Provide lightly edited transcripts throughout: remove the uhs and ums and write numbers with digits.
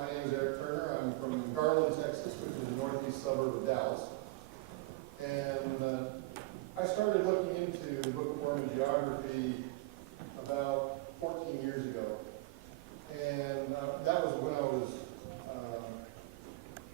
My name is Eric Turner. I'm from Garland, Texas, which is a northeast suburb of Dallas. And I started looking into the Book of Mormon geography about 14 years ago. And that was when I was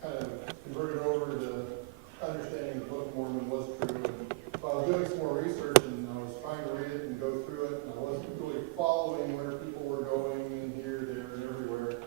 kind of converted over to understanding the Book of Mormon was true. And so I was doing some more research and I was trying to read it and go through it. And I wasn't really following where people were going and here, there, and everywhere.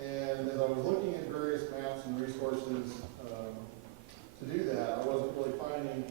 And as I was looking at various maps and resources to do that, I wasn't really finding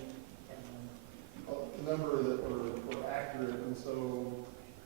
a number that were accurate. And so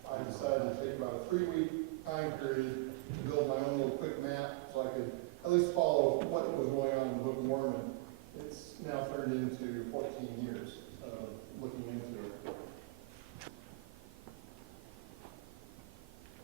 I decided to take about a 3-week time period to build my own little quick map so I could at least follow what was going on in the Book of Mormon. It's now turned into 14 years of looking into it.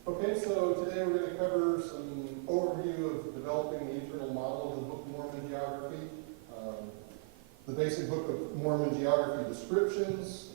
Okay, so today we're going to cover some overview of developing the internal model of the Book of Mormon geography, the basic Book of Mormon geography descriptions.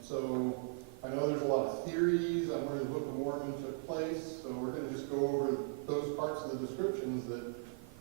So I know there's a lot of theories on where the Book of Mormon took place, so we're going to just go over those parts of the descriptions that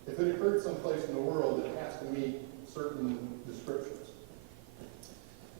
if it occurred someplace in the world, it has to meet certain descriptions.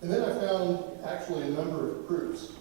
And then I found actually a number of proofs.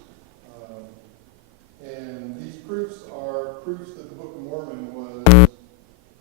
And these proofs are proofs that the Book of Mormon was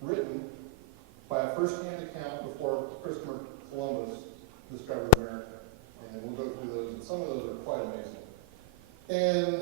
written by a first-hand account before Christopher Columbus discovered America. And we'll go through those, and some of those are quite amazing. And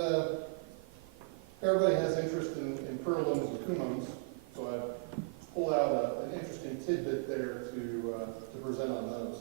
everybody has interest in Purlums and Cumums, so I pulled out an interesting tidbit there to present on those.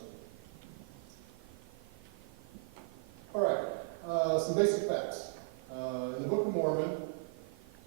All right, some basic facts. In the Book of Mormon,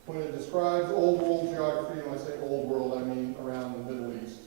when it describes Old World geography, and when I say Old World, I mean around the Middle East,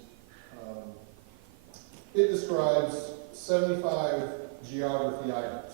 it describes 75 geography items.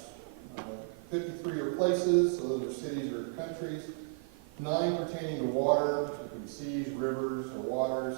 53 are places, so those are cities or countries. 9 pertaining to water, it could be seas, rivers, or waters.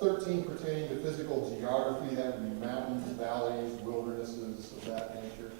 13 pertaining to physical geography, that would be mountains, valleys, wildernesses, of that nature.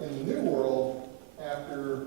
In the New World, after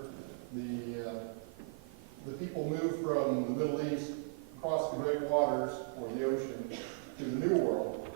the people moved from the Middle East across the great waters, or the ocean, to the New World,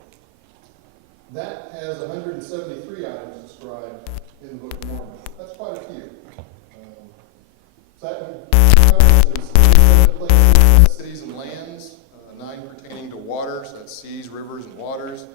that has 173 items described in the Book of Mormon. That's quite a few. So that encompasses 37 places, cities and lands, 9 pertaining to waters, that's seas, rivers, and waters,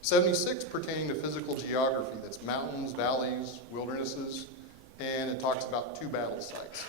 76 pertaining to physical geography, that's mountains, valleys, wildernesses, and it talks about 2 battle sites.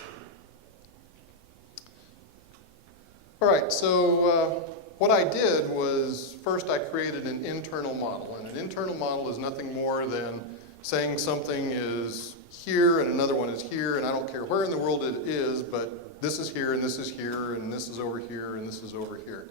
All right, so what I did was first I created an internal model, and an internal model is nothing more than saying something is here and another one is here, and I don't care where in the world it is, but this is here and this is here and this is over here and this is over here.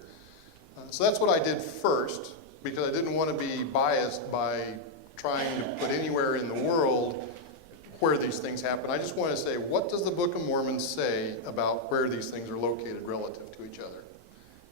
So that's what I did first, because I didn't want to be biased by trying to put anywhere in the world where these things happen. I just want to say, what does the Book of Mormon say about where these things are located relative to each other?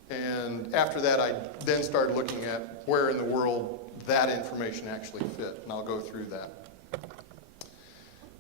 And after that, I then started looking at where in the world that information actually fit, and I'll go through that.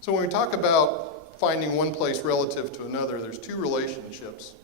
So when we talk about finding one place relative to another, there's 2 relationships.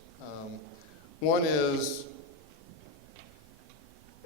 One is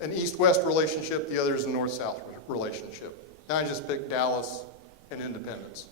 an east-west relationship, the other is a north-south relationship. Now I just picked Dallas and Independence.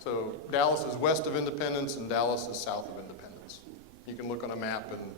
So Dallas is west of Independence and Dallas is south of Independence. You can look on a map and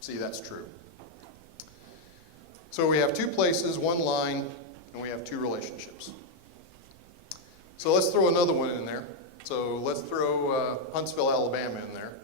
see that's true. So we have 2 places, 1 line, and we have 2 relationships. So let's throw another one in there. So let's throw Huntsville, Alabama in there.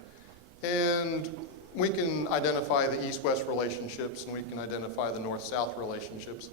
And we can identify the east-west relationships and we can identify the north-south relationships.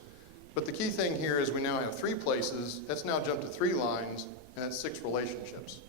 But the key thing here is we now have 3 places. That's now jumped to 3 lines, and that's 6 relationships.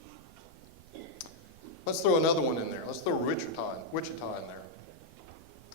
Let's throw another one in there. Let's throw Wichita in there.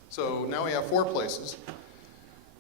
So now we have 4 places.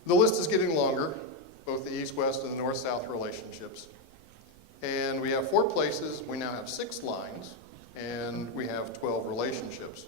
The list is getting longer, both the east-west and the north-south relationships. And we have 4 places. We now have 6 lines, and we have 12 relationships.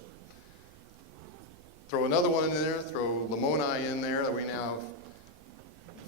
Throw another one in there. Throw Lamoni in there. We now have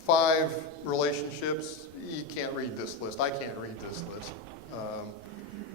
5 relationships. You can't read this list. I can't read this list.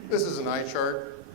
This is an eye chart.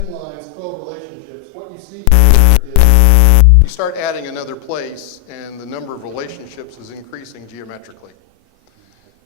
10 lines, 12 relationships, what you see here is you start adding another place, and the number of relationships is increasing geometrically.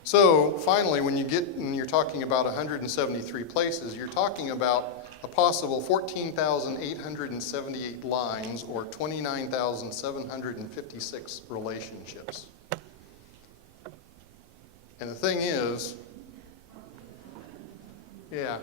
So finally, when you get and you're talking about 173 places, you're talking about a possible 14,878 lines or 29,756 relationships. And the thing is, yeah,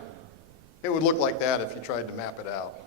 it would look like that if you tried to map it out.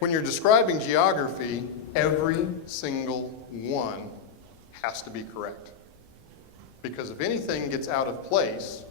When you're describing geography, every single one has to be correct. Because if anything gets out of place,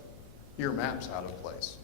your map's out of place.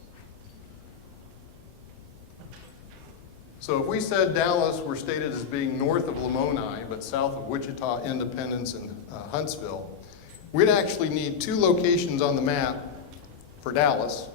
So if we said Dallas were stated as being north of Lamoni, but south of Wichita, Independence, and Huntsville, we'd actually need two locations on the map for Dallas.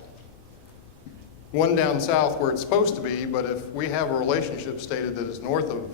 One down south where it's supposed to be, but if we have a relationship stated that is north of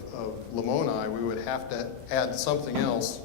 Lamoni, we would have to add something else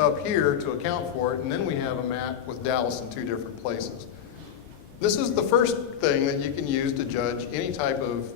up here to account for it, and then we have a map with Dallas in two different places. This is the first thing that you can use to judge any type of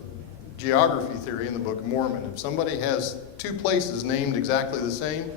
geography theory in the Book of Mormon. If somebody has two places named exactly the same,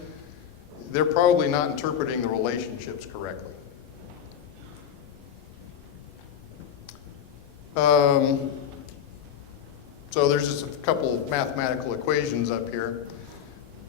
they're probably not interpreting the relationships correctly. So there's just a couple mathematical equations up here.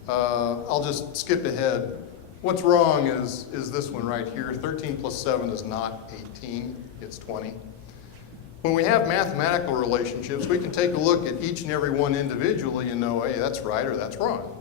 I'll just skip ahead. What's wrong is this one right here. 13 plus 7 is not 18, it's 20. When we have mathematical relationships, we can take a look at each and every one individually and know, hey, that's right or that's wrong.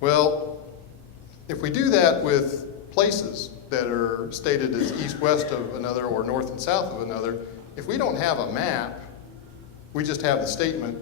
Well, if we do that with places that are stated as east-west of another or north and south of another, if we don't have a map, we just have the statement,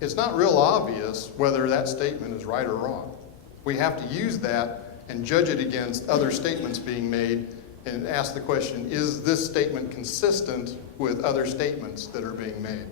it's not real obvious whether that statement is right or wrong. We have to use that and judge it against other statements being made and ask the question, is this statement consistent with other statements that are being made?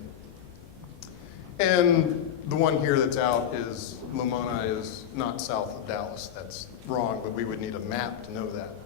And the one here that's out is Lamoni is not south of Dallas. That's wrong, but we would need a map to know that.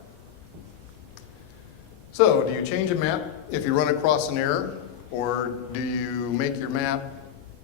So, do you change a map if you run across an error? Or do you make your map,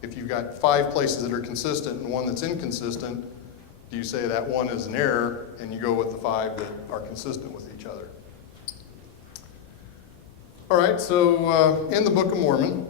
if you've got 5 places that are consistent and one that's inconsistent, do you say that one is an error and you go with the 5 that are consistent with each other? All right, so in the Book of Mormon,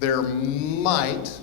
there might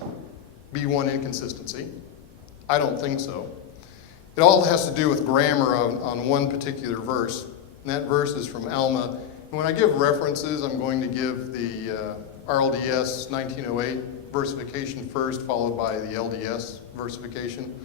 be one inconsistency. I don't think so. It all has to do with grammar on one particular verse, and that verse is from Alma. And when I give references, I'm going to give the RLDS 1908 versification first, followed by the LDS versification.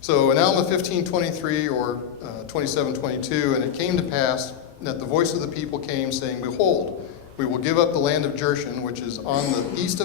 So in Alma 15:23 or 27:22, and it came to pass that the voice of the people came, saying, Behold, we will give up the land of Jershon, which is on the east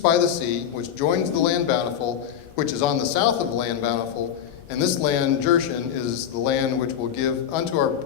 by the sea, which joins the land bountiful, which is on the south of the land bountiful, and this land Jershon is the land which we'll give unto our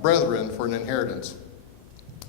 brethren for an inheritance.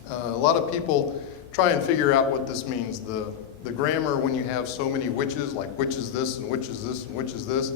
A lot of people try and figure out what this means. The grammar, when you have so many whiches, like which is this and which is this and which is this,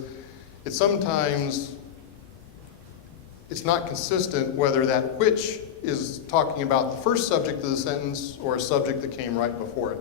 it's sometimes it's not consistent whether that which is talking about the first subject of the sentence or a subject that came right before it.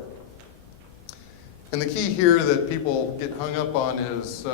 And the key here that people get hung up on is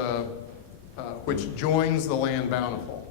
which joins the land bountiful.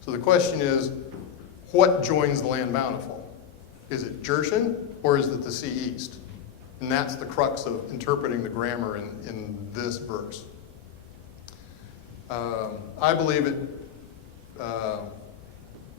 So the question is, what joins the land bountiful? Is it Jershon or is it the sea east? And that's the crux of interpreting the grammar in this verse. I believe it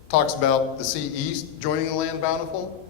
talks about the sea east joining the land bountiful.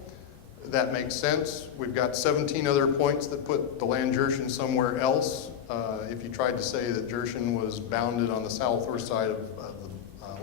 That makes sense. We've got 17 other points that put the land Jershon somewhere else. If you tried to say that Jershon was bounded on the southwest side of the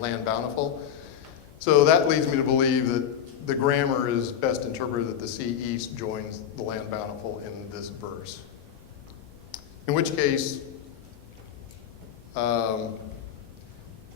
land bountiful. So that leads me to believe that the grammar is best interpreted that the sea east joins the land bountiful in this verse. In which case, all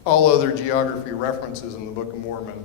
other geography references in the Book of Mormon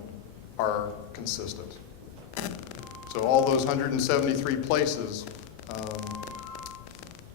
are consistent. So all those 173 places,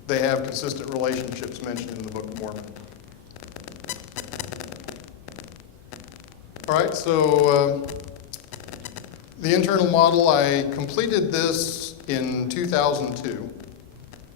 they have consistent relationships mentioned in the Book of Mormon. All right, so The internal model, I completed this in 2002.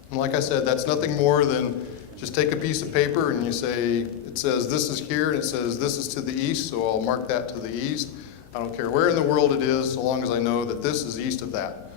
And like I said, that's nothing more than just take a piece of paper and you say, it says this is here and it says this is to the east, so I'll mark that to the east. I don't care where in the world it is, so long as I know that this is east of that.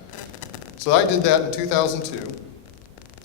So I did that in 2002.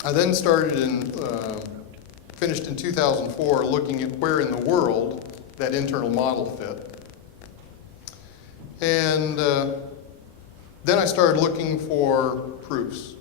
I then finished in 2004 looking at where in the world that internal model fit. And then I started looking for proofs.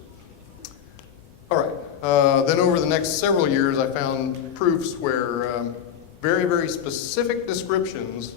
All right, then over the next several years I found proofs where very, very specific descriptions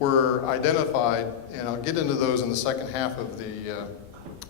were identified, and I'll get into those in the second half of the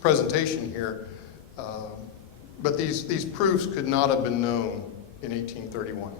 presentation here. But these proofs could not have been known in 1831,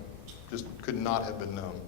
just could not have been known.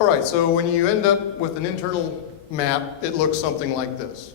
All right, so when you end up with an internal map, it looks something like this.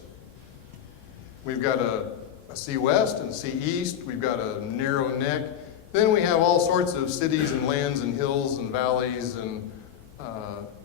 We've got a sea west and sea east, we've got a narrow neck, then we have all sorts of cities and lands and hills and valleys and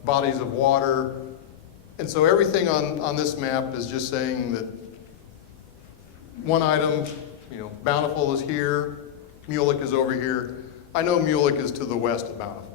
bodies of water. And so everything on this map is just saying that one item, Bountiful is here, Mulek is over here. I know Mulek is to the west of Bountiful.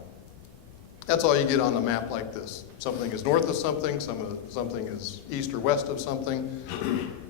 That's all you get on a map like this. Something is north of something, something is east or west of something.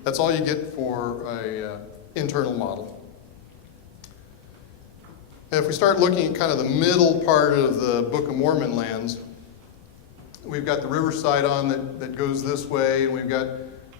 That's all you get for an internal model. And if we start looking at kind of the middle part of the Book of Mormon lands, we've got the riverside on that goes this way, and we've got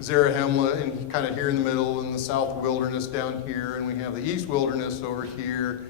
Zarahemla and kind of here in the middle, and the south wilderness down here, and we have the east wilderness over here.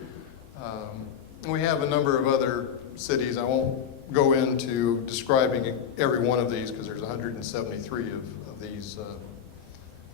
And we have a number of other cities. I won't go into describing every one of these because there's 173 of these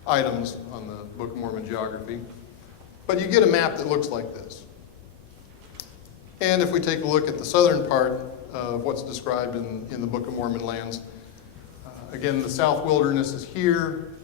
items on the Book of Mormon geography. But you get a map that looks like this. And if we take a look at the southern part of what's described in the Book of Mormon lands, again, the south wilderness is here.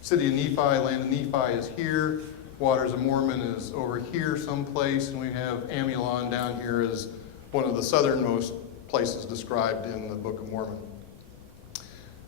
City of Nephi, land of Nephi is here. Waters of Mormon is over here someplace. And we have Amulon down here as one of the southernmost places described in the Book of Mormon.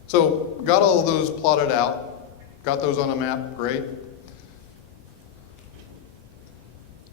So got all of those plotted out. Got those on a map, great.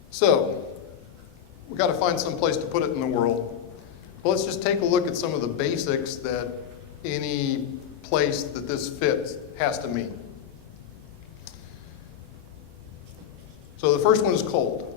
So we've got to find some place to put it in the world. Well, let's just take a look at some of the basics that any place that this fits has to meet. So the first one is cold.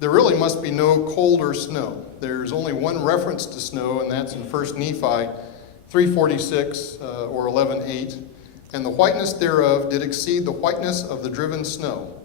There really must be no cold or snow. There's only one reference to snow, and that's in 1 Nephi 3:46 or 11:8. And the whiteness thereof did exceed the whiteness of the driven snow.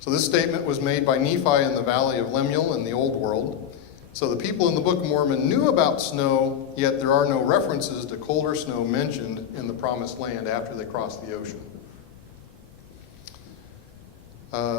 So this statement was made by Nephi in the valley of Lemuel in the Old World. So the people in the Book of Mormon knew about snow, yet there are no references to cold or snow mentioned in the Promised Land after they crossed the ocean.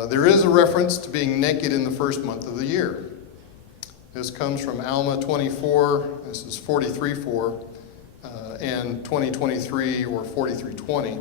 There is a reference to being naked in the first month of the year. This comes from Alma 24, this is 43:4, and 20:23 or 43:20.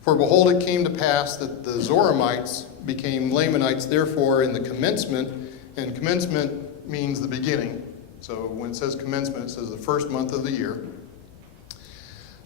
For behold, it came to pass that the Zoramites became Lamanites, therefore, in the commencement, and commencement means the beginning. So when it says commencement, it says the first month of the year.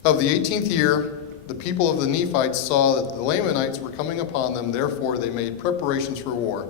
Of the 18th year, the people of the Nephites saw that the Lamanites were coming upon them, therefore they made preparations for war.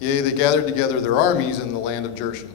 Yea, they gathered together their armies in the land of Jershon.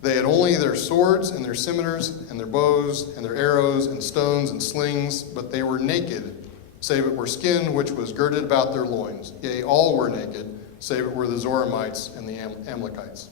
They had only their swords and their scimitars and their bows and their arrows and stones and slings, but they were naked, save it were skin which was girded about their loins. Yea, all were naked, save it were the Zoramites and the Amalekites.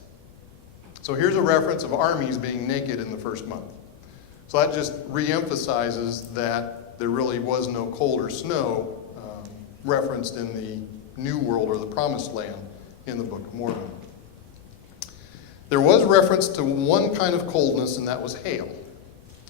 So here's a reference of armies being naked in the first month. So that just reemphasizes that there really was no cold or snow referenced in the New World or the Promised Land in the Book of Mormon. There was reference to one kind of coldness, and that was hail.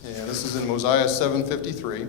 And this is in Mosiah 7:53.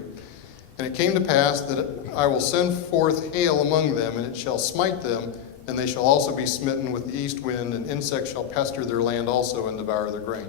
And it came to pass that I will send forth hail among them, and it shall smite them, and they shall also be smitten with the east wind, and insects shall pester their land also and devour their grain.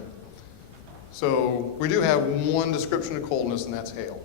So we do have one description of coldness, and that's hail.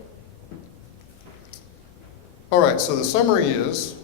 All right, so the summary is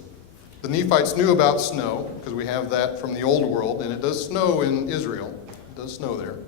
the Nephites knew about snow, because we have that from the Old World, and it does snow in Israel. It does snow there.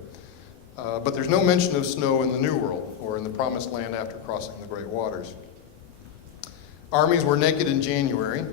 But there's no mention of snow in the New World or in the Promised Land after crossing the Great Waters. Armies were naked in January,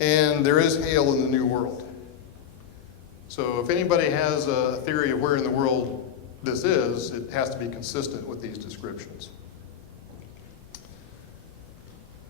and there is hail in the New World. So if anybody has a theory of where in the world this is, it has to be consistent with these descriptions.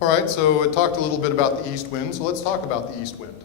All right, so it talked a little bit about the east wind, so let's talk about the east wind.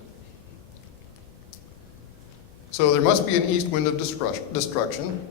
So there must be an east wind of destruction.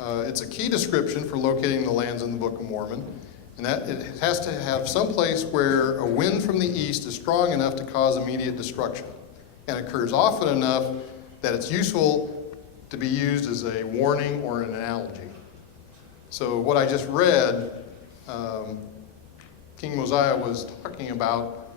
It's a key description for locating the lands in the Book of Mormon, and that it has to have some place where a wind from the east is strong enough to cause immediate destruction, and occurs often enough that it's useful to be used as a warning or an analogy. So what I just read, King Mosiah was talking about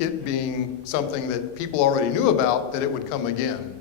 it being something that people already knew about, that it would come again.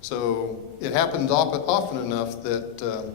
So it happens often enough that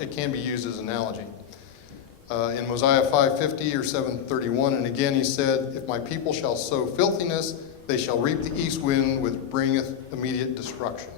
it can be used as an analogy. In Mosiah 5:50 or 7:31, and again he said, "If my people shall sow filthiness, they shall reap the east wind, which bringeth immediate destruction."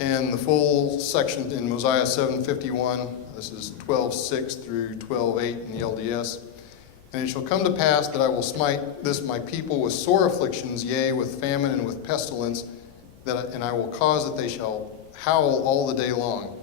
And the full section in Mosiah 7:51, this is 12:6 through 12:8 in the LDS. "And it shall come to pass that I will smite this my people with sore afflictions, yea, with famine and with pestilence, and I will cause that they shall howl all the day long.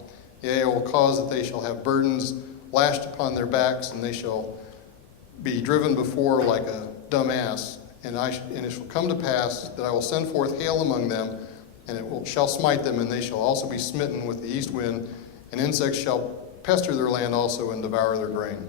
Yea, I will cause that they shall have burdens lashed upon their backs, and they shall be driven before like a dumb ass. And it shall come to pass that I will send forth hail among them, and shall smite them, and they shall also be smitten with the east wind, and insects shall pester their land also and devour their grain."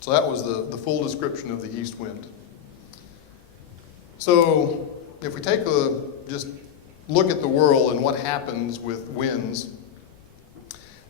So that was the full description of the east wind. So if we just look at the world and what happens with winds,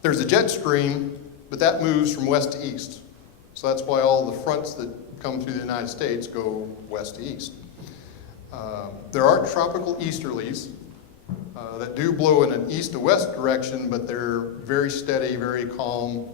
there's a jet stream, but that moves from west to east. So that's why all the fronts that come through the United States go west to east. There are tropical easterlies that do blow in an east to west direction, but they're very steady, very calm.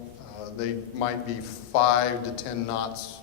They might be 5 to 10 knots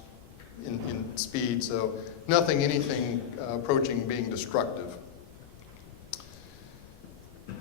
in speed, so anything approaching being destructive.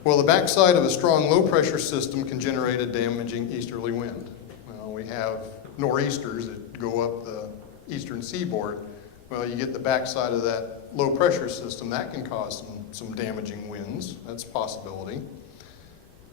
Well, the backside of a strong low-pressure system can generate a damaging easterly wind. Well, we have nor'easters that go up the eastern seaboard. Well, you get the backside of that low-pressure system, that can cause some damaging winds. That's a possibility.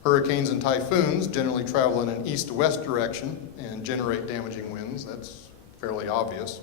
Hurricanes and typhoons generally travel in an east to west direction and generate damaging winds. That's fairly obvious.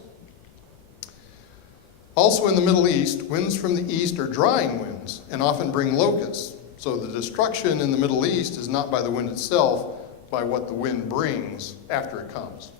Also in the Middle East, winds from the east are drying winds and often bring locusts. So the destruction in the Middle East is not by the wind itself, by what the wind brings after it comes.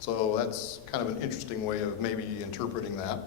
So that's kind of an interesting way of maybe interpreting that.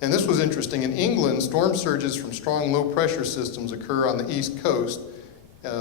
And this was interesting. In England, storm surges from strong low-pressure systems occur on the east coast,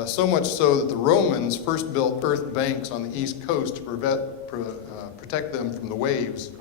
so much so that the Romans first built earth banks on the east coast to protect them from the waves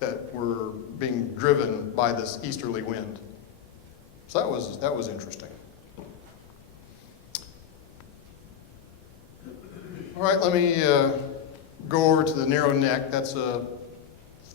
that were being driven by this easterly wind. So that was interesting. All right, let me go over to the narrow neck. That's a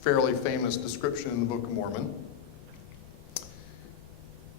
fairly famous description in the Book of Mormon.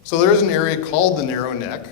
So there is an area called the narrow neck,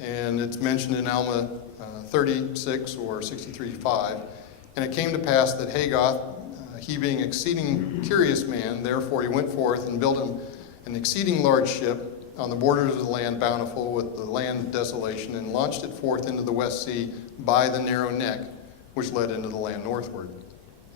and it's mentioned in Alma 36 or 63:5. "And it came to pass that Hagoth, he being exceeding curious man, therefore he went forth and built him an exceeding large ship on the borders of the land bountiful with the land desolation, and launched it forth into the West Sea by the narrow neck, which led into the land northward."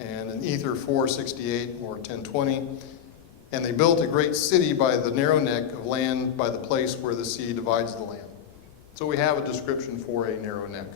And in Ether 4:68 or 10:20, "And they built a great city by the narrow neck of land by the place where the sea divides the land." So we have a description for a narrow neck.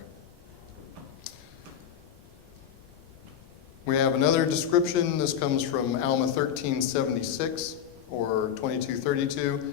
We have another description. This comes from Alma 13:76 or 22:32.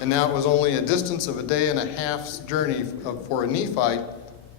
"And now it was only a distance of a day and a half's journey for a Nephite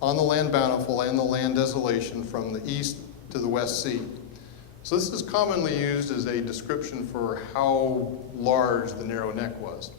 on the land bountiful and the land desolation from the east to the West Sea." So this is commonly used as a description for how large the narrow neck was.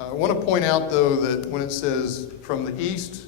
I want to point out, though, that when it says from the east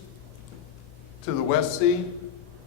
to the West Sea,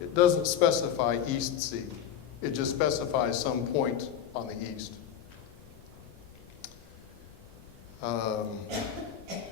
it doesn't specify East Sea. It just specifies some point on the east.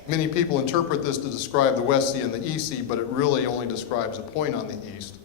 Many people interpret this to describe the West Sea and the East Sea, but it really only describes a point on the east.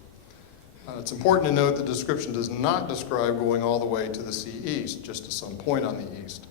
It's important to note the description does not describe going all the way to the sea east, just to some point on the east.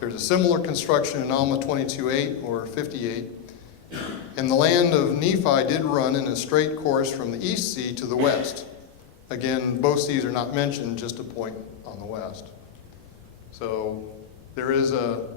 There's a similar construction in Alma 22:8 or 58, and the land of Nephi did run in a straight course from the east sea to the west. Again, both seas are not mentioned, just a point on the west. So there is a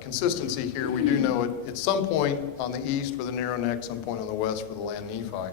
consistency here. We do know at some point on the east for the narrow neck, some point on the west for the land Nephi.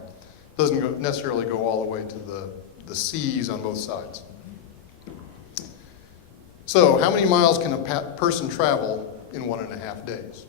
Doesn't necessarily go all the way to the seas on both sides. So how many miles can a person travel in 1.5 days?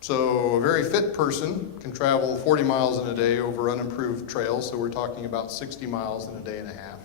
So a very fit person can travel 40 miles in a day over unimproved trails, so we're talking about 60 miles in a day and a half.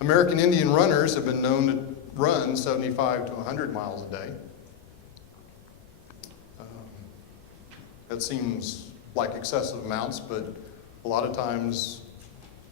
American Indian runners have been known to run 75 to 100 miles a day. That seems like excessive amounts, but a lot of times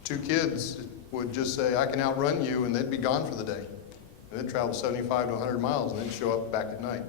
2 kids would just say, I can outrun you, and they'd be gone for the day. And they'd travel 75 to 100 miles, and they'd show up back at night.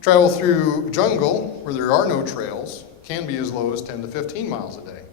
Travel through jungle, where there are no trails, can be as low as 10 to 15 miles a day.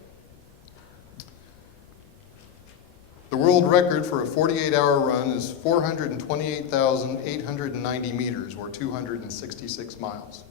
The world record for a 48-hour run is 428,890 meters, or 266 miles.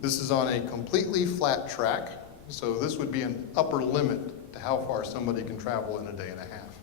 This is on a completely flat track, so this would be an upper limit to how far somebody can travel in a day and a half.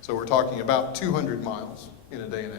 So we're talking about 200 miles in a day and a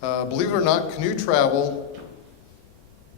half. Believe it or not, canoe travel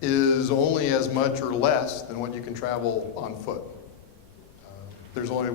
is only as much or less than what you can travel on foot. There's only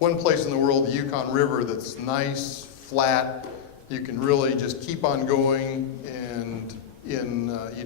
one place in the world, the Yukon River, that's nice, flat. You can really just keep on going, and you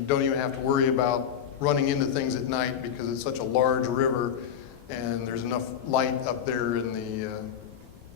don't even have to worry about running into things at night because it's such a large river and there's enough light up there in the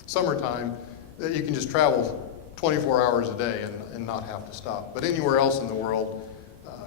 summertime that you can just travel 24 hours a day and not have to stop. But anywhere else in the world,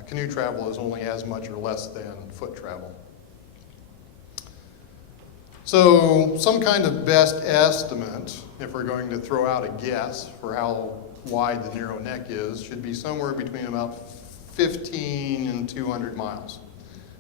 canoe travel is only as much or less than foot travel. So some kind of best estimate, if we're going to throw out a guess for how wide the narrow neck is, should be somewhere between about 15 and 200 miles.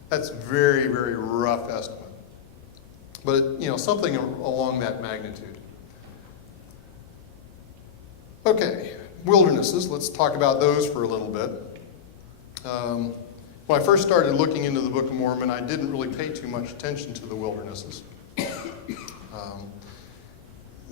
That's very, very rough estimate. But something along that magnitude. Okay, wildernesses, let's talk about those for a little bit. When I first started looking into the Book of Mormon, I didn't really pay too much attention to the wildernesses.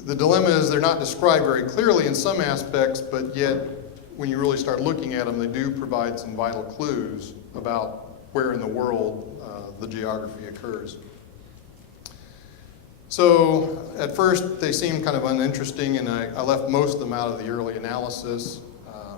The dilemma is they're not described very clearly in some aspects, but yet when you really start looking at them, they do provide some vital clues about where in the world the geography occurs. So at first they seemed kind of uninteresting, and I left most of them out of the early analysis.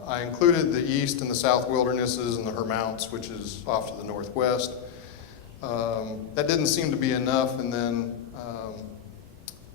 I included the east and the south wildernesses and the Hermounts, which is off to the northwest. That didn't seem to be enough, and then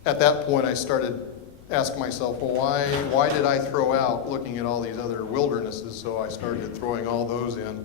at that point I started asking myself, well, why did I throw out looking at all these other wildernesses? So I started throwing all those in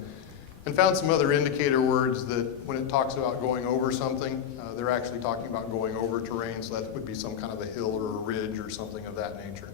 and found some other indicator words that when it talks about going over something, they're actually talking about going over terrain, so that would be some kind of a hill or a ridge or something of that nature.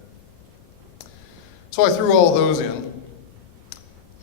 So I threw all those in.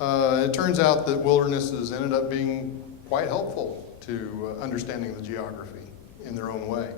It turns out that wildernesses ended up being quite helpful to understanding the geography in their own way.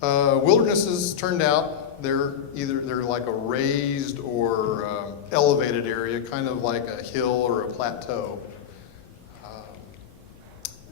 Wildernesses turned out they're like a raised or elevated area, kind of like a hill or a plateau.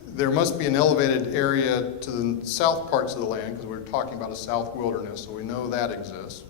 There must be an elevated area to the south parts of the land, because we're talking about a south wilderness, so we know that exists.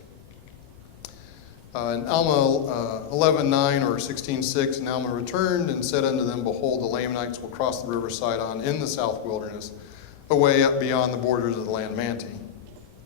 In Alma 11:9 or 16:6, and Alma returned and said unto them, Behold, the Lamanites will cross the river Sidon in the south wilderness, away up beyond the borders of the land Manti.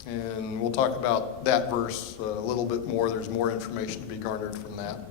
And we'll talk about that verse a little bit more. There's more information to be garnered from that.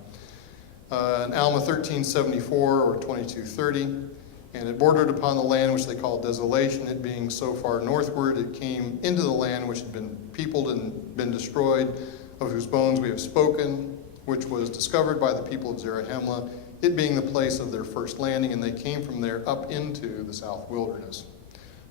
In Alma 13:74 or 22:30, and it bordered upon the land which they call desolation, it being so far northward, it came into the land which had been peopled and been destroyed, of whose bones we have spoken, which was discovered by the people of Zarahemla, it being the place of their first landing, and they came from there up into the south wilderness.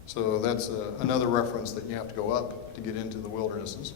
So that's another reference that you have to go up to get into the wildernesses.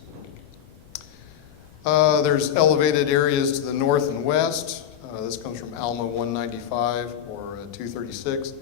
There's elevated areas to the north and west. This comes from Alma 195 or 236.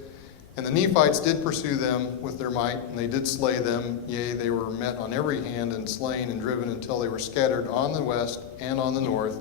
And the Nephites did pursue them with their might, and they did slay them. Yea, they were met on every hand and slain and driven until they were scattered on the west and on the north,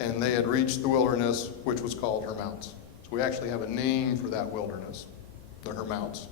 and they had reached the wilderness, which was called Hermounts. So we actually have a name for that wilderness, the Hermounts.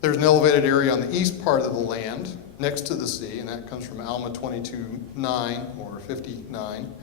There's an elevated area on the east part of the land, next to the sea, and that comes from Alma 22:9 or 59.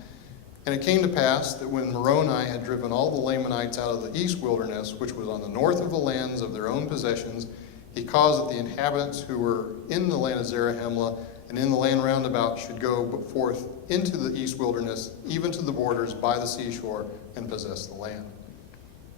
And it came to pass that when Moroni had driven all the Lamanites out of the east wilderness, which was on the north of the lands of their own possessions, he caused that the inhabitants who were in the land of Zarahemla and in the land round about should go forth into the east wilderness, even to the borders by the seashore, and possess the land.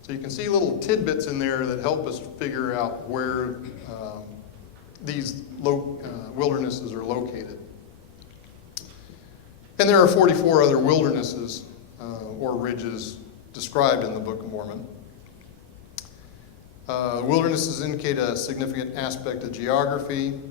So you can see little tidbits in there that help us figure out where these wildernesses are located. And there are 44 other wildernesses or ridges described in the Book of Mormon. Wildernesses indicate a significant aspect of geography.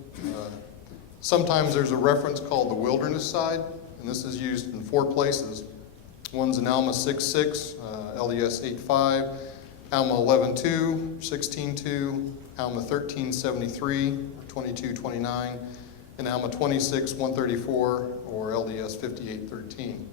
Sometimes there's a reference called the wilderness side, and this is used in 4 places. One's in Alma 6:6, LDS 8:5, Alma 11:2, 16:2, Alma 13:73, 22:29, and Alma 26:134, or LDS 58:13.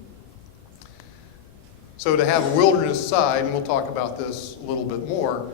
So to have a wilderness side, and we'll talk about this a little bit more,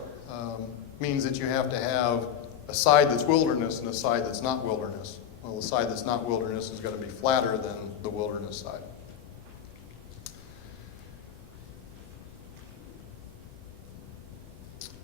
means that you have to have a side that's wilderness and a side that's not wilderness. Well, the side that's not wilderness is going to be flatter than the wilderness side.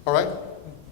All right,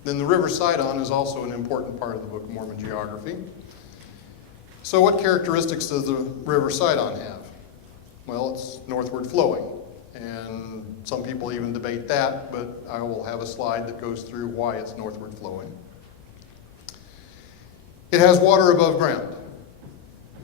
then the River Sidon is also an important part of the Book of Mormon geography. So what characteristics does the River Sidon have? Well, it's northward flowing, and some people even debate that, but I will have a slide that goes through why it's northward flowing. It has water above ground.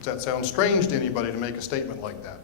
Does that sound strange to anybody to make a statement like that?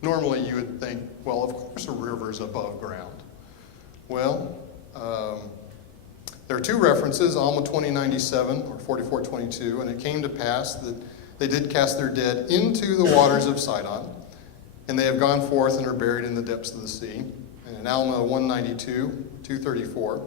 Normally you would think, well, of course a river is above ground. Well, there are 2 references, Alma 20:97 or 44:22, and it came to pass that they did cast their dead into the waters of Sidon, and they have gone forth and are buried in the depths of the sea. And in Alma 192, 234,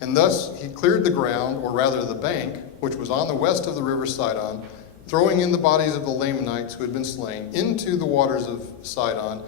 and thus he cleared the ground, or rather the bank, which was on the west of the river Sidon, throwing in the bodies of the Lamanites who had been slain into the waters of Sidon,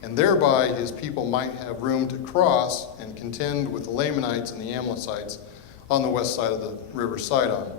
and thereby his people might have room to cross and contend with the Lamanites and the Amalekites on the west side of the river Sidon.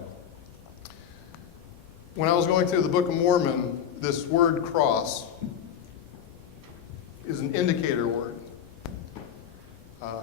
When I was going through the Book of Mormon, this word cross is an indicator word.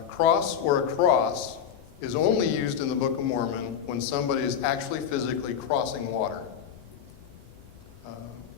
Cross or across is only used in the Book of Mormon when somebody is actually physically crossing water.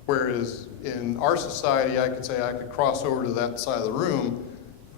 Whereas in our society, I could say I could cross over to that side of the room.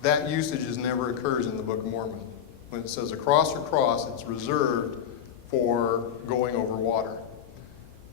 That usage never occurs in the Book of Mormon. When it says across or cross, it's reserved for going over water.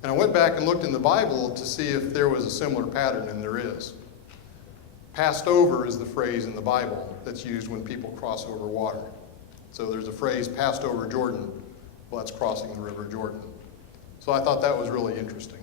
And I went back and looked in the Bible to see if there was a similar pattern, and there is. Passed over is the phrase in the Bible that's used when people cross over water. So there's a phrase, passed over Jordan. Well, that's crossing the river Jordan. So I thought that was really interesting.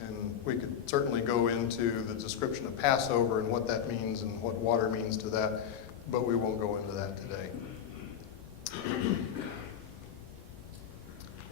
And we could certainly go into the description of Passover and what that means and what water means to that, but we won't go into that today.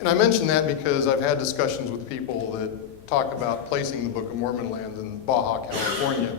And I mention that because I've had discussions with people that talk about placing the Book of Mormon land in Baja, California.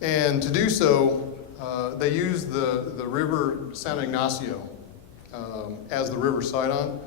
And to do so, they use the river San Ignacio as the river Sidon.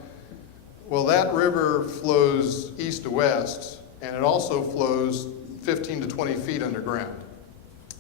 Well, that river flows east to west, and it also flows 15 to 20 feet underground.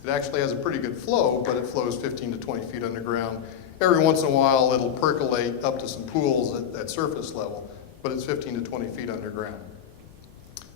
It actually has a pretty good flow, but it flows 15 to 20 feet underground. Every once in a while, it'll percolate up to some pools at surface level, but it's 15 to 20 feet underground.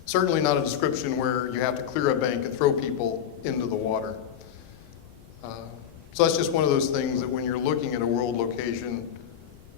Certainly not a description where you have to clear a bank and throw people into the water. So that's just one of those things that when you're looking at a world location,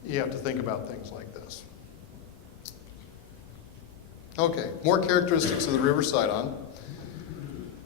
you have to think about things like this. Okay, more characteristics of the river Sidon.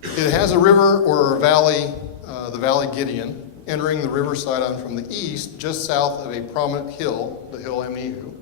It has a river or a valley, the Valley Gideon, entering the river Sidon from the east, just south of a prominent hill, the hill Emnihu.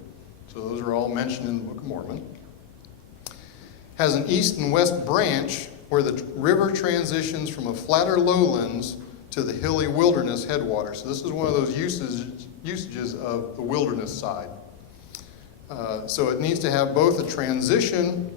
So those are all mentioned in the Book of Mormon. Has an east and west branch where the river transitions from a flatter lowlands to the hilly wilderness headwater. So this is one of those usages of the wilderness side. So it needs to have both a transition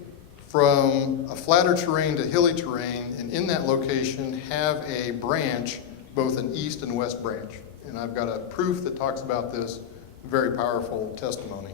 from a flatter terrain to hilly terrain, and in that location have a branch, both an east and west branch. And I've got a proof that talks about this, very powerful testimony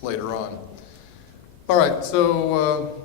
later on. All right, so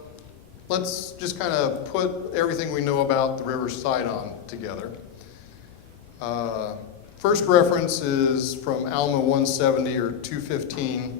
let's just kind of put everything we know about the river Sidon together. First reference is from Alma 170 or 215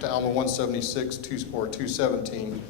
to Alma 176 or 217.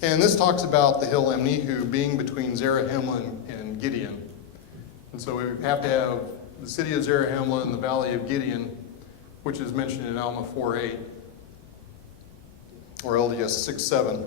And this talks about the hill Emnihu being between Zarahemla and Gideon. And so we have to have the city of Zarahemla and the valley of Gideon, which is mentioned in Alma 4:8 or LDS 6:7.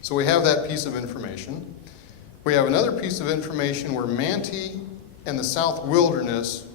So we have that piece of information. We have another piece of information where Manti and the South Wilderness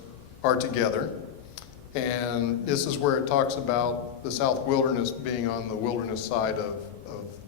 are together. And this is where it talks about the South Wilderness being on the wilderness side of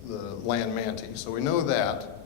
the land Manti. So we know that.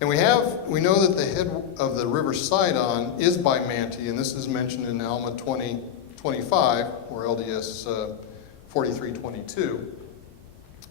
And we know that the head of the river Sidon is by Manti, and this is mentioned in Alma 20:25 or LDS 43:22.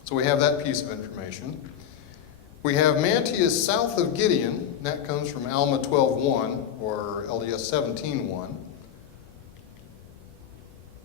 So we have that piece of information. We have Manti is south of Gideon, and that comes from Alma 12:1 or LDS 17:1.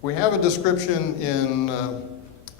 We have a description in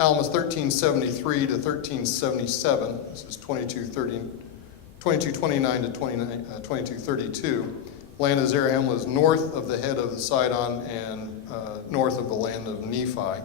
Alma's 1373 to 1377. This is 2229 to 2232. Land of Zarahemla is north of the head of the Sidon and north of the land of Nephi.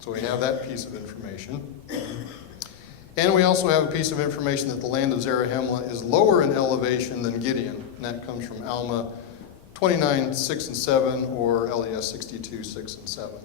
So we have that piece of information. And we also have a piece of information that the land of Zarahemla is lower in elevation than Gideon, and that comes from Alma 29:6 and 7 or LES 62:6 and 7.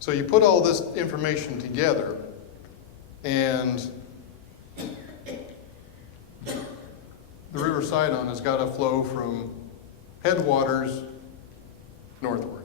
So you put all this information together, and the river Sidon has got to flow from headwaters northward.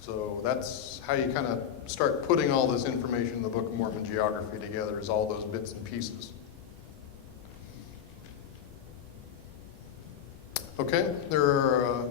So that's how you kind of start putting all this information in the Book of Mormon geography together, is all those bits and pieces. Okay, there are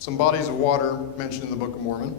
some bodies of water mentioned in the Book of Mormon.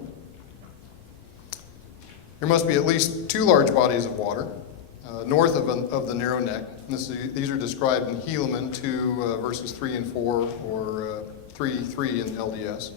There must be at least 2 large bodies of water north of the narrow neck. These are described in Helaman 2 verses 3 and 4 or 3:3 in LDS.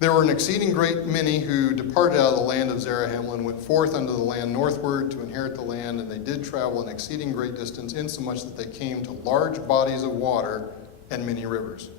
There were an exceeding great many who departed out of the land of Zarahemla and went forth unto the land northward to inherit the land, and they did travel an exceeding great distance, insomuch that they came to large bodies of water and many rivers.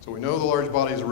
So we know the large bodies of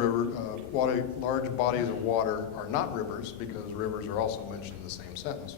water are not rivers, because rivers are also mentioned in the same sentence.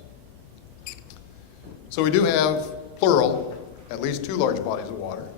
So we do have, plural, at least 2 large bodies of water.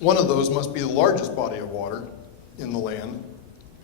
One of those must be the largest body of water in the land.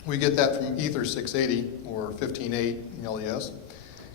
We get that from Ether 680 or 15:8 in LES.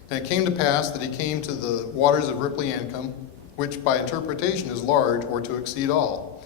And it came to pass that he came to the waters of Ripley-Ancum, which by interpretation is large or to exceed all.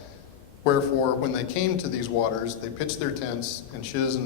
Wherefore, when they came to these waters, they pitched their tents, and Shiz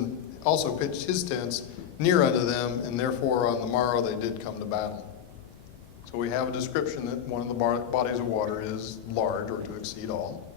also pitched his tents near unto them, and therefore on the morrow they did come to battle. So we have a description that one of the bodies of water is large or to exceed all.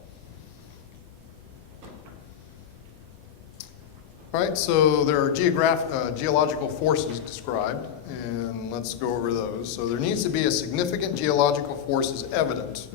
All right, so there are geological forces described, and let's go over those. So there needs to be a significant geological forces evident.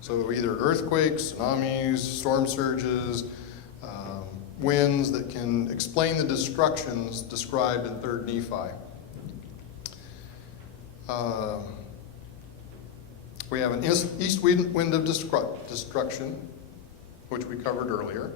So either earthquakes, tsunamis, storm surges, winds that can explain the destructions described in 3rd Nephi. We have an east wind of destruction, which we covered earlier.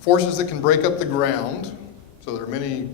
Forces that can break up the ground. So there are many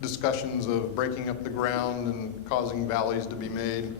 discussions of breaking up the ground and causing valleys to be made.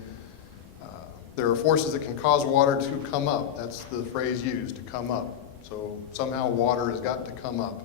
There are forces that can cause water to come up. That's the phrase used, to come up. So somehow water has got to come up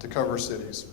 to cover cities.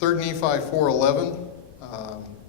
3 Nephi 4:11,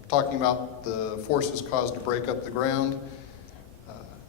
talking about the forces caused to break up the ground.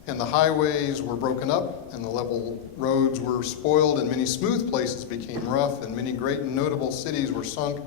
And the highways were broken up, and the level roads were spoiled, and many smooth places became rough, and many great and notable cities were sunk,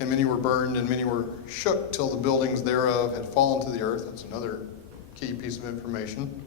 and many were burned, and many were shook till the buildings thereof had fallen to the earth. That's another key piece of information.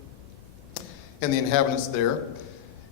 And the inhabitants there.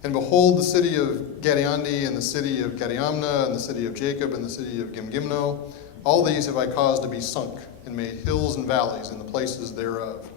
And behold, the city of Gadiandi, and the city of Gadiamna, and the city of Jacob, and the city of Gimgimno, all these have I caused to be sunk, and made hills and valleys in the places thereof.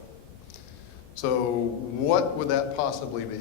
So what would that possibly be?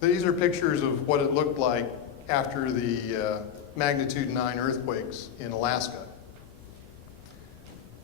These are pictures of what it looked like after the magnitude 9 earthquakes in Alaska.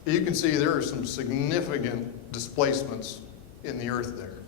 You can see there are some significant displacements in the earth there.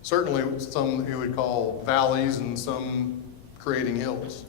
Certainly some you would call valleys and some creating hills.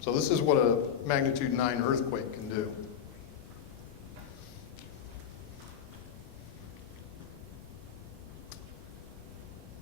So this is what a magnitude 9 earthquake can do.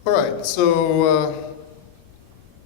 All right, so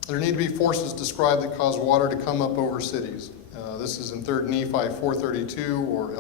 there need to be forces described that cause water to come up over cities. This is in 3 Nephi 4:32 or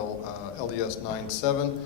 LDS 9:7.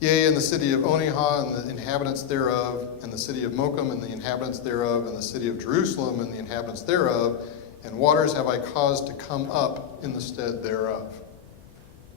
Yea, in the city of Onihah and the inhabitants thereof, and the city of Mokum and the inhabitants thereof, and the city of Jerusalem and the inhabitants thereof, and waters have I caused to come up in the stead thereof.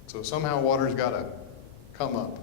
So somehow water's got to come up.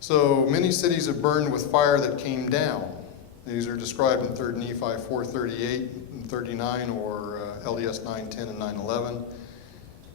So many cities have burned with fire that came down. These are described in 3 Nephi 4:38 and 39, or LDS 9:10 and 9:11.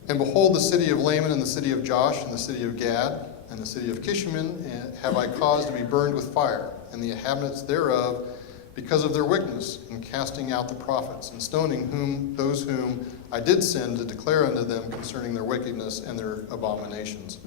And behold, the city of Laman and the city of Josh and the city of Gad and the city of Kishman have I caused to be burned with fire, and the inhabitants thereof, because of their wickedness in casting out the prophets and stoning those whom I did send to declare unto them concerning their wickedness and their abominations.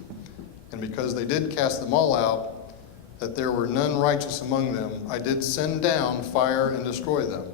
And because they did cast them all out, that there were none righteous among them, I did send down fire and destroy them,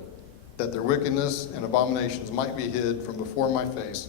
that their wickedness and abominations might be hid from before my face,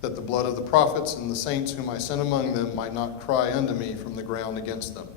that the blood of the prophets and the saints whom I sent among them might not cry unto me from the ground against them.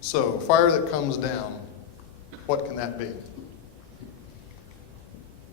So, fire that comes down, what can that be?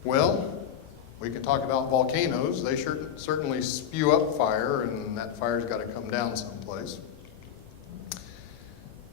Well, we can talk about volcanoes. They certainly spew up fire, and that fire's got to come down someplace.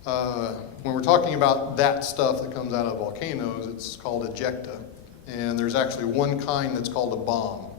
When we're talking about that stuff that comes out of volcanoes, it's called ejecta. And there's actually one kind that's called a bomb.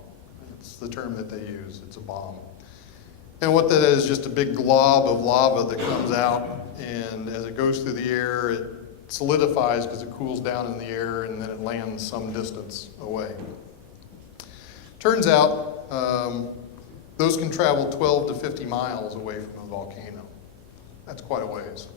It's the term that they use. It's a bomb. And what that is just a big glob of lava that comes out, and as it goes through the air, it solidifies because it cools down in the air, and then it lands some distance away. Turns out those can travel 12 to 50 miles away from a volcano. That's quite a ways.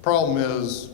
Problem is,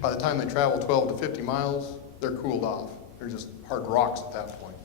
by the time they travel 12 to 50 miles, they're cooled off. They're just hard rocks at that point.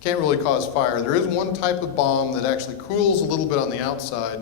Can't really cause fire. There is one type of bomb that actually cools a little bit on the outside,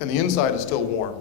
and the inside is still warm.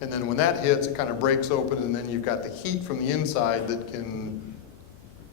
And then when that hits, it kind of breaks open, and then you've got the heat from the inside that can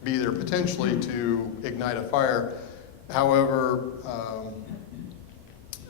be there potentially to ignite a fire. However,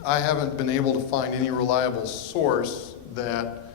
I haven't been able to find any reliable source that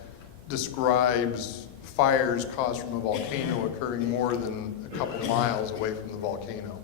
describes fires caused from a volcano occurring more than a couple miles away from the volcano.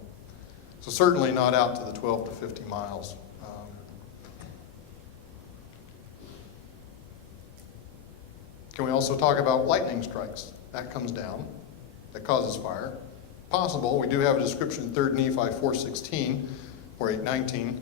So certainly not out to the 12 to 50 miles. Can we also talk about lightning strikes? That comes down, that causes fire. Possible. We do have a description in 3 Nephi 4:16 or 8:19.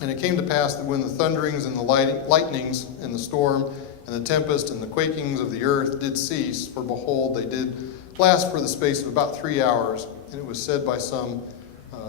And it came to pass that when the thunderings and the lightnings and the storm and the tempest and the quakings of the earth did cease, for behold, they did last for the space of about 3 hours, and it was said by some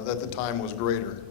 that the time was greater.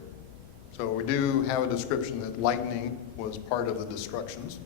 So we do have a description that lightning was part of the destructions.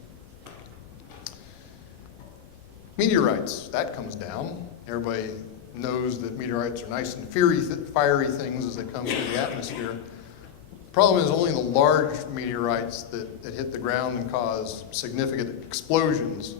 Meteorites, that comes down. Everybody knows that meteorites are nice and fiery things as they come through the atmosphere. The problem is only the large meteorites that hit the ground and cause significant explosions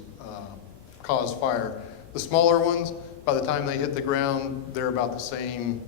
cause fire. The smaller ones, by the time they hit the ground, they're about the same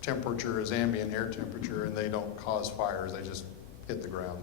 temperature as ambient air temperature, and they don't cause fires, they just hit the ground.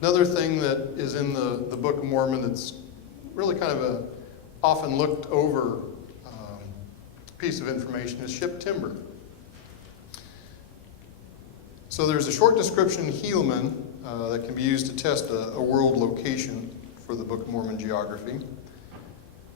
Another thing that is in the Book of Mormon that's really kind of a often looked over piece of information is ship timber. So there's a short description in Helaman that can be used to test a world location for the Book of Mormon geography.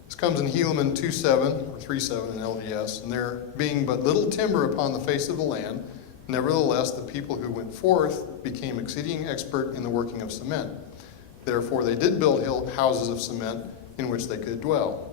This comes in Helaman 2:7 or 3:7 in LDS, and there being but little timber upon the face of the land, nevertheless the people who went forth became exceeding expert in the working of cement. Therefore they did build houses of cement in which they could dwell.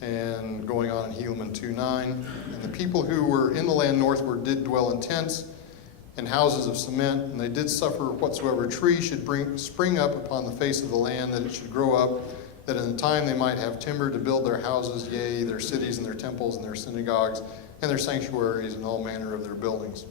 And going on in Helaman 2:9, and the people who were in the land northward did dwell in tents and houses of cement, and they did suffer whatsoever tree should spring up upon the face of the land, that it should grow up, that in the time they might have timber to build their houses, yea, their cities and their temples and their synagogues and their sanctuaries and all manner of their buildings.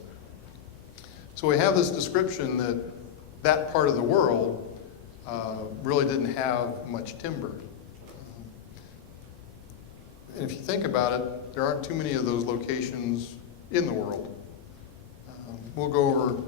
So we have this description that that part of the world really didn't have much timber. And if you think about it, there aren't too many of those locations in the world. We'll go over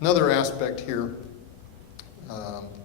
another aspect here,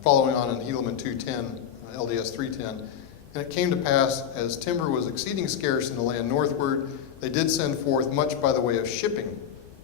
following on in Helaman 2:10, LDS 3:10. And it came to pass, as timber was exceeding scarce in the land northward, they did send forth much by the way of shipping,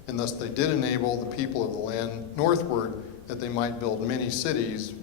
and thus they did enable the people of the land northward that they might build many cities,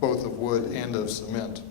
both of wood and of cement.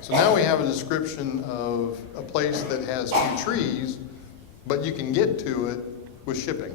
So now we have a description of a place that has few trees, but you can get to it with shipping.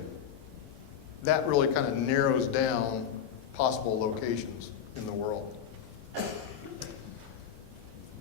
That really kind of narrows down possible locations in the world.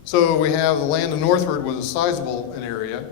So we have the land of northward was a sizable an area,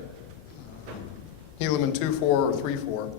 Helaman 2:4 or 3:4,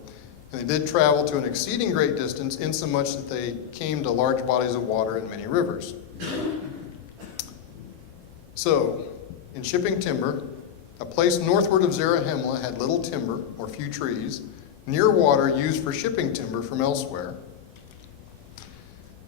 and they did travel to an exceeding great distance, insomuch that they came to large bodies of water and many rivers. So, in shipping timber, a place northward of Zarahemla had little timber, or few trees, near water used for shipping timber from elsewhere.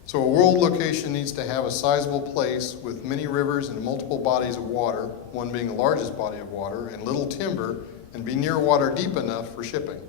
So a world location needs to have a sizable place with many rivers and multiple bodies of water, one being the largest body of water, and little timber, and be near water deep enough for shipping.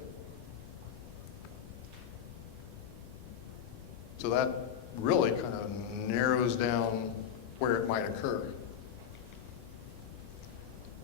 So that really kind of narrows down where it might occur.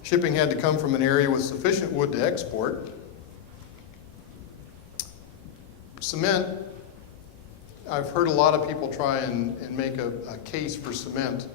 Shipping had to come from an area with sufficient wood to export. Cement, I've heard a lot of people try and make a case for cement.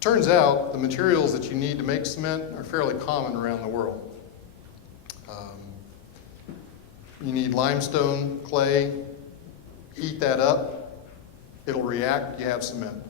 Turns out the materials that you need to make cement are fairly common around the world. You need limestone, clay, heat that up, it'll react, you have cement.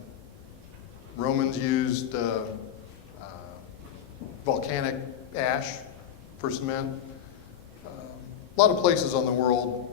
Romans used volcanic ash for cement. A lot of places on the world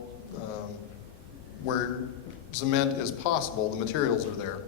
where cement is possible, the materials are there.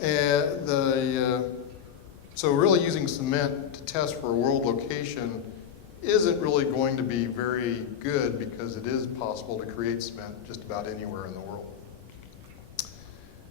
And so really using cement to test for a world location isn't really going to be very good, because it is possible to create cement just about anywhere in the world.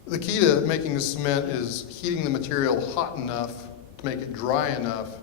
The key to making the cement is heating the material hot enough to make it dry enough.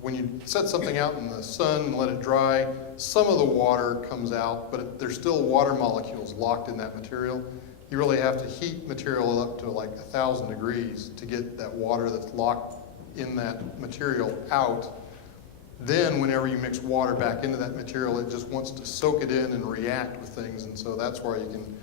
When you set something out in the sun and let it dry, some of the water comes out, but there's still water molecules locked in that material. You really have to heat material up to like 1,000 degrees to get that water that's locked in that material out. Then whenever you mix water back into that material, it just wants to soak it in and react with things, and so that's why you can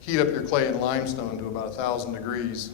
heat up your clay and limestone to about 1,000 degrees.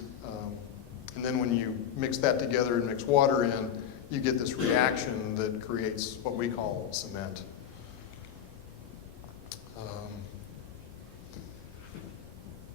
And then when you mix that together and mix water in, you get this reaction that creates what we call cement.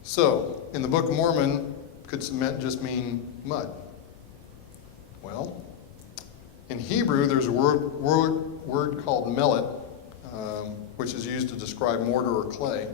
So, in the Book of Mormon, could cement just mean mud? Well, in Hebrew, there's a word called melet, which is used to describe mortar or clay.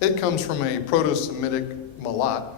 It comes from a Proto-Semitic malat,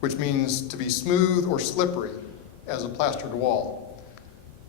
which means to be smooth or slippery, as a plastered wall.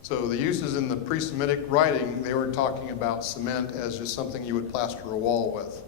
So the uses in the pre-Semitic writing, they were talking about cement as just something you would plaster a wall with.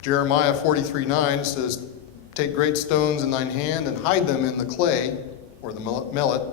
Jeremiah 43:9 says, "Take great stones in thine hand and hide them in the clay," or the millet,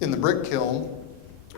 in the brick kiln,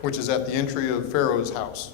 which is at the entry of Pharaoh's house.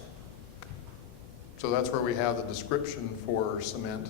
So that's where we have the description for cement.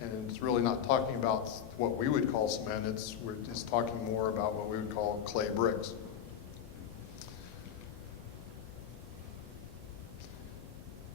And it's really not talking about what we would call cement, we're just talking more about what we would call clay bricks.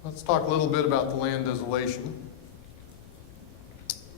Let's talk a little bit about the land desolation.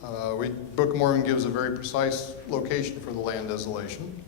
Book of Mormon gives a very precise location for the land desolation.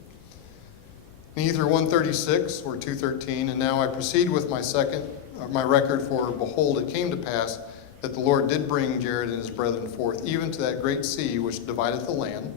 In either 136 or 213, and now I proceed with my record, for behold, it came to pass that the Lord did bring Jared and his brethren forth, even to that great sea which divideth the land.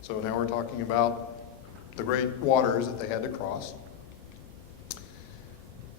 So now we're talking about the great waters that they had to cross.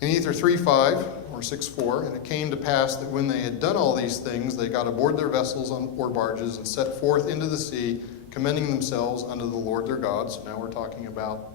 In either 3:5 or 6:4, and it came to pass that when they had done all these things, they got aboard their vessels or barges and set forth into the sea, commending themselves unto the Lord their God. So now we're talking about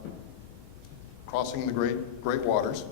crossing the great waters.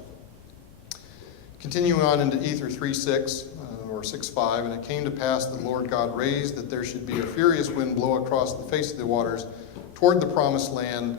Continuing on into Ether 3:6 or 6:5, and it came to pass that the Lord God raised that there should be a furious wind blow across the face of the waters toward the promised land.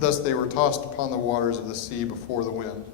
Thus they were tossed upon the waters of the sea before the wind.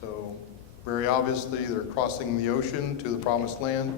So very obviously they're crossing the ocean to the promised land.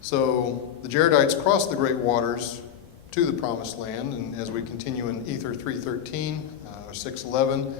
So the Jaredites crossed the great waters to the promised land, and as we continue in Ether 3:13 or 6:11,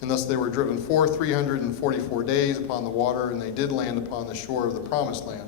and thus they were driven forth 344 days upon the water, and they did land upon the shore of the promised land.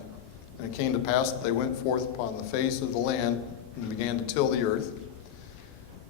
And it came to pass that they went forth upon the face of the land and began to till the earth.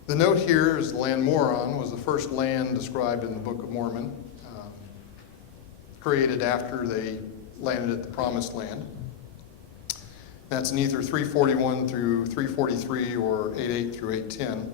The note here is the land Moron was the first land described in the Book of Mormon, created after they landed at the promised land. That's in Ether 341 through 343 or 8:8 through 8:10.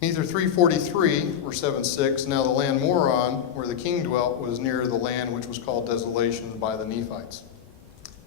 Ether 343 or 7:6, now the land Moron, where the king dwelt, was near the land which was called Desolation by the Nephites.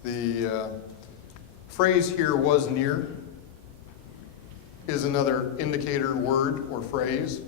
The phrase here, was near, is another indicator word or phrase.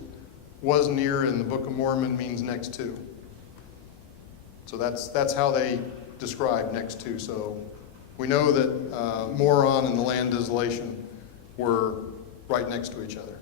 Was near in the Book of Mormon means next to. So that's how they describe next to. So we know that Moron and the land desolation were right next to each other.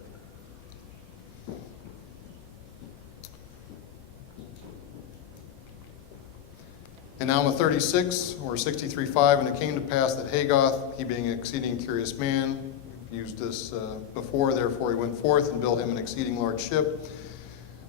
In Alma 36 or 63:5, and it came to pass that Hagoth, he being an exceeding curious man, used this before, therefore he went forth and built him an exceeding large ship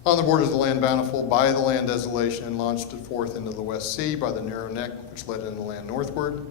on the borders of the land Bountiful by the land Desolation, and launched it forth into the West Sea by the narrow neck which led into the land northward.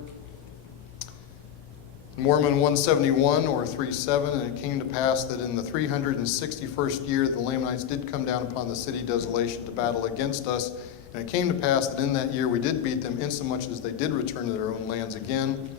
In Mormon 171 or 3:7, and it came to pass that in the 361st year the Lamanites did come down upon the city Desolation to battle against us. And it came to pass that in that year we did beat them, insomuch as they did return to their own lands again.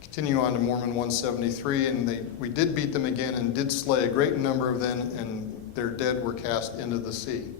Continue on to Mormon 173, and we did beat them again, and did slay a great number of them, and their dead were cast into the sea.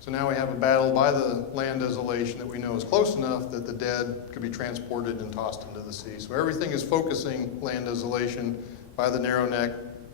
So now we have a battle by the land Desolation that we know is close enough that the dead could be transported and tossed into the sea. So everything is focusing land Desolation by the narrow neck,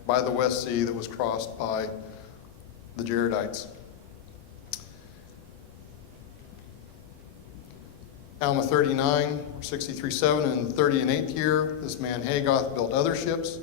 by the West Sea that was crossed by the Jaredites. Alma 39, 63:7, and in the 38th year, this man Hagoth built other ships,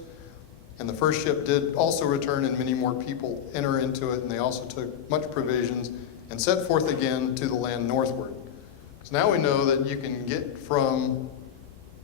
and the first ship did also return, and many more people enter into it, and they also took much provisions, and set forth again to the land northward. So now we know that you can get from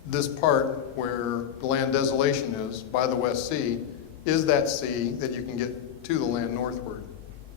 this part where the land Desolation is, by the West Sea, is that sea that you can get to the land northward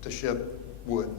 to ship wood.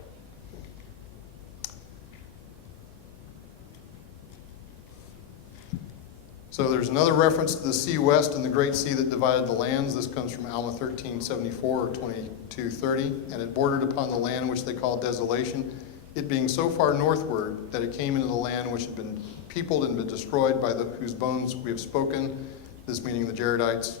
So there's another reference to the sea west and the great sea that divided the lands. This comes from Alma 1374 or 2230. And it bordered upon the land which they call Desolation, it being so far northward that it came into the land which had been peopled and been destroyed by whose bones we have spoken, this meaning the Jaredites,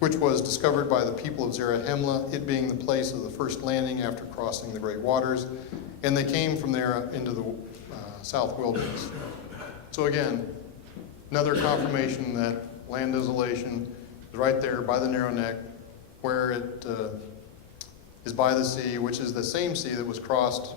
which was discovered by the people of Zarahemla, it being the place of the first landing after crossing the great waters. And they came from there into the south wilderness. So again, another confirmation that land Desolation is right there by the narrow neck, where it is by the sea, which is the same sea that was crossed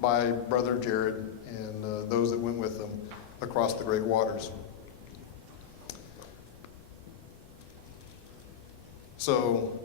by brother Jared and those that went with them across the great waters. So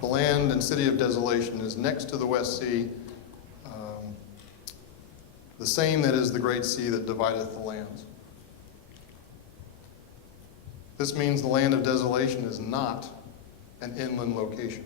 the land and city of desolation is next to the West Sea, the same that is the great sea that divideth the lands. This means the land of desolation is not an inland location.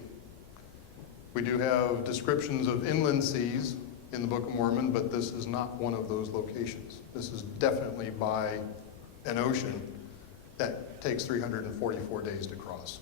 We do have descriptions of inland seas in the Book of Mormon, but this is not one of those locations. This is definitely by an ocean that takes 344 days to cross.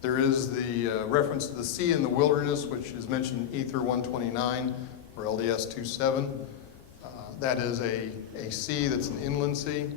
There is the reference to the sea in the wilderness, which is mentioned in Ether 129 or LDS 27. That is a sea that's an inland sea.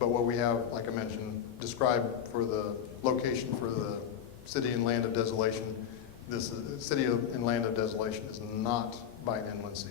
But what we have, like I mentioned, described for the location for the city and land of desolation, this city and land of desolation is not by an inland sea.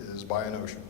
It is by an ocean.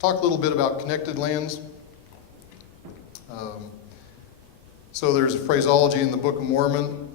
Talk a little bit about connected lands. So there's a phraseology in the Book of Mormon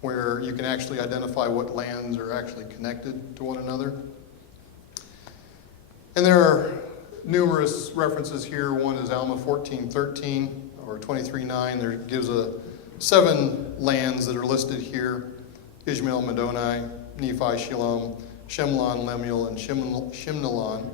where you can actually identify what lands are actually connected to one another. And there are numerous references here. One is Alma 14:13 or 23:9. There gives 7 lands that are listed here: Ishmael, Madoni, Nephi, Shilam, Shemlon, Lemuel, and Shimnalon.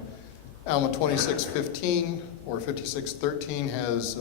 Alma 26:15 or 56:13 has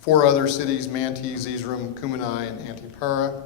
4 other cities: Manti, Zeezrom, Kumenai, and Antipara.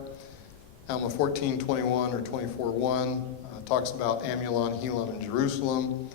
Alma 14:21 or 24:1 talks about Amulon, Helam, and Jerusalem.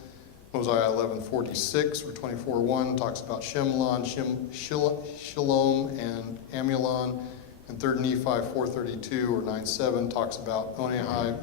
Mosiah 11:46 or 24:1 talks about Shemlon, Shalom, and Amulon. And 3 Nephi 4:32 or 9:7 talks about Onehai,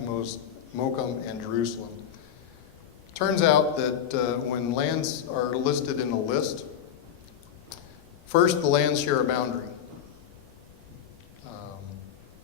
Mokum, and Jerusalem. Turns out that when lands are listed in a list, first, the lands share a boundary.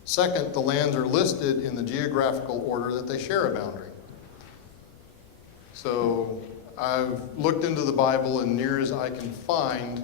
Second, the lands are listed in the geographical order that they share a boundary. So I've looked into the Bible, and near as I can find,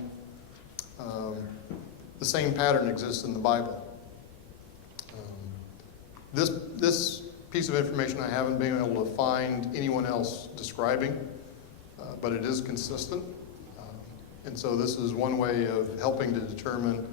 the same pattern exists in the Bible. This piece of information I haven't been able to find anyone else describing, but it is consistent. And so this is one way of helping to determine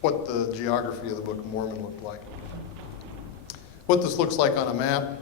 what the geography of the Book of Mormon looked like. What this looks like on a map,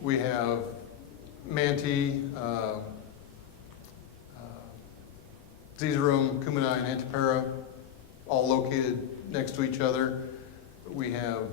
we have Manti, Zeezrom, Kumenai, and Antipara, all located next to each other. We have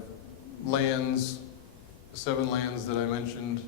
lands, the 7 lands that I mentioned.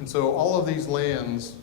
And so all of these lands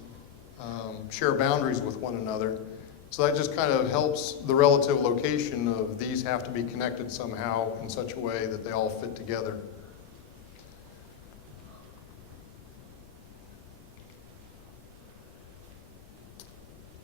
share boundaries with one another. So that just kind of helps the relative location of these have to be connected somehow in such a way that they all fit together.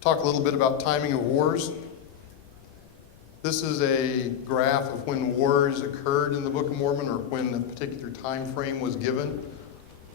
Talk a little bit about timing of wars. This is a graph of when wars occurred in the Book of Mormon, or when a particular time frame was given.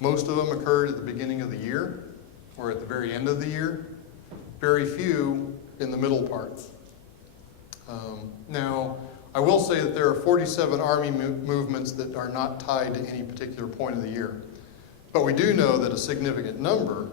Most of them occurred at the beginning of the year or at the very end of the year. Very few in the middle part. Now, I will say that there are 47 army movements that are not tied to any particular point of the year. But we do know that a significant number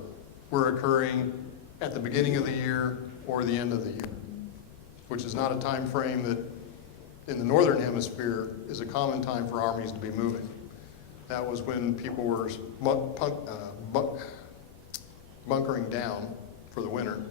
were occurring at the beginning of the year or the end of the year, which is not a time frame that in the northern hemisphere is a common time for armies to be moving. That was when people were bunkering down for the winter,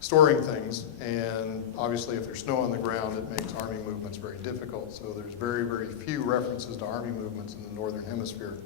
storing things, and obviously if there's snow on the ground, it makes army movements very difficult. So there's very, very few references to army movements in the northern hemisphere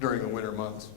during the winter months.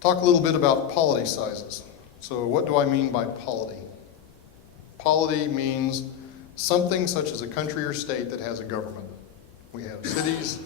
Talk a little bit about polity sizes. So what do I mean by polity? Polity means something such as a country or state that has a government. We have cities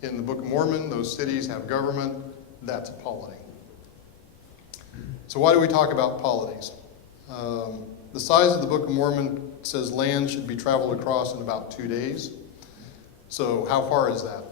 in the Book of Mormon. Those cities have government. That's a polity. So why do we talk about polities? The size of the Book of Mormon says land should be traveled across in about 2 days. So how far is that?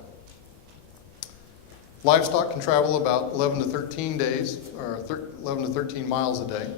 Livestock can travel about 11 to 13 days, or 11 to 13 miles a day.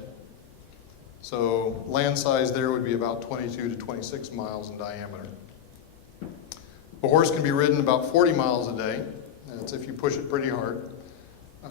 So land size there would be about 22 to 26 miles in diameter. A horse can be ridden about 40 miles a day. That's if you push it pretty hard.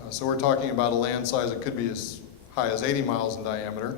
So we're talking about a land size that could be as high as 80 miles in diameter.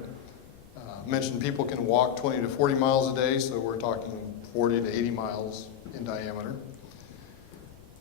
Mentioned people can walk 20 to 40 miles a day, so we're talking 40 to 80 miles in diameter.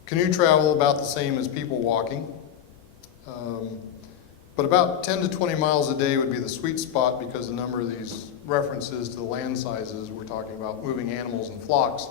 Canoe travel about the same as people walking. But about 10 to 20 miles a day would be the sweet spot because a number of these references to the land sizes, we're talking about moving animals in flocks.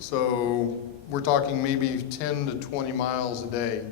So we're talking maybe 10 to 20 miles a day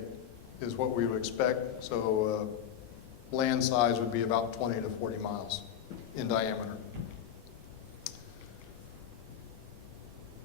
is what we would expect. So land size would be about 20 to 40 miles in diameter.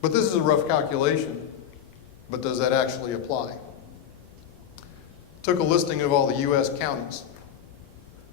But this is a rough calculation, but does that actually apply? Took a listing of all the U.S. counties,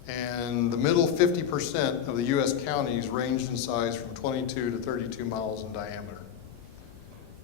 and the middle 50% of the U.S. counties ranged in size from 22 to 32 miles in diameter.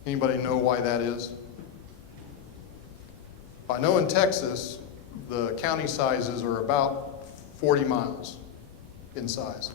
Anybody know why that is? I know in Texas, the county sizes are about 40 miles in size.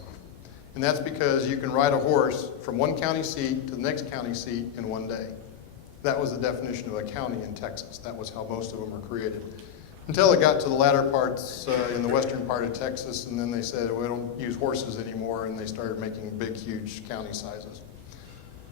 And that's because you can ride a horse from one county seat to the next county seat in one day. That was the definition of a county in Texas. That was how most of them were created. Until it got to the latter parts in the western part of Texas, and then they said, we don't use horses anymore, and they started making big, huge county sizes.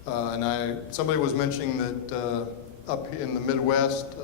Somebody was mentioning that up in the Midwest,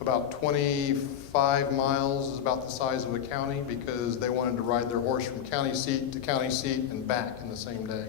about 25 miles is about the size of a county because they wanted to ride their horse from county seat to county seat and back in the same day.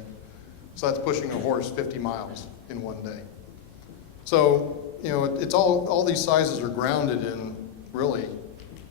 So that's pushing a horse 50 miles in one day. So, you know, it's all these sizes are grounded in really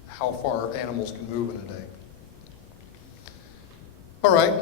how far animals can move in a day. All right,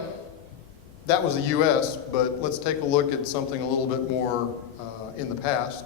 that was the U.S., but let's take a look at something a little bit more in the past.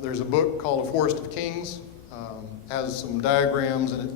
There's a book called A Forest of Kings, has some diagrams in it,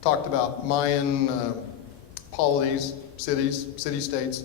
talked about Mayan polities, cities, city-states,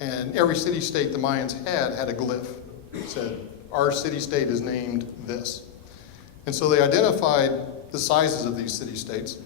and every city-state the Mayans had a glyph. It said, our city-state is named this. And so they identified the sizes of these city-states.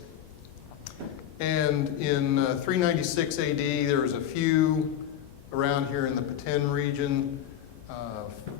And in 396 AD, there was a few around here in the Peten region.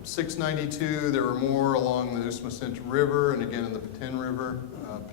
692, there were more along the Usumacinta River and again in the Peten River,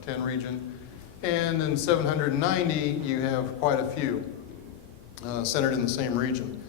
Peten region. And in 790, you have quite a few centered in the same region.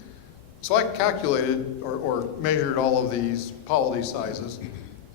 So I calculated or measured all of these polity sizes,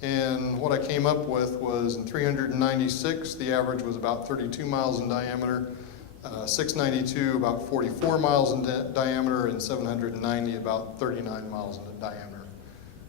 and what I came up with was in 396, the average was about 32 miles in diameter, 692 about 44 miles in diameter, and 790 about 39 miles in diameter.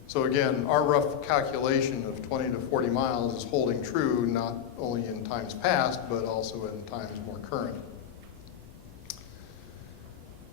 So again, our rough calculation of 20 to 40 miles is holding true not only in times past, but also in times more current.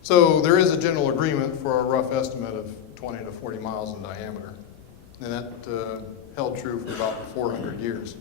So there is a general agreement for a rough estimate of 20 to 40 miles in diameter. And that held true for about 400 years.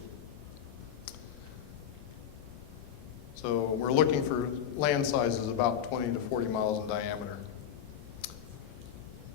So we're looking for land sizes about 20 to 40 miles in diameter.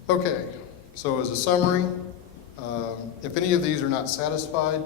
Okay, so as a summary, if any of these are not satisfied,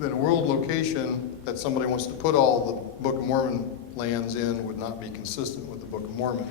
then a world location that somebody wants to put all the Book of Mormon lands in would not be consistent with the Book of Mormon.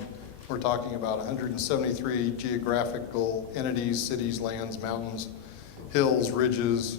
We're talking about 173 geographical entities, cities, lands, mountains, hills, ridges,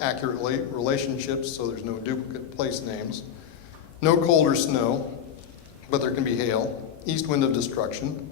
accurate relationships, so there's no duplicate place names. No cold or snow, but there can be hail. East wind of destruction.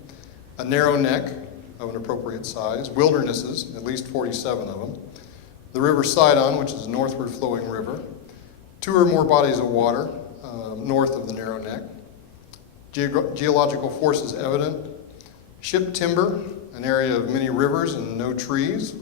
A narrow neck of an appropriate size. Wildernesses, at least 47 of them. The river Sidon, which is a northward flowing river. 2 or more bodies of water north of the narrow neck. Geological forces evident. Ship timber, an area of many rivers and no trees.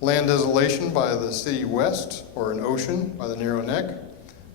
Land desolation by the city west, or an ocean by the narrow neck.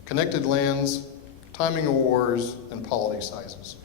Connected lands, timing of wars, and polity sizes.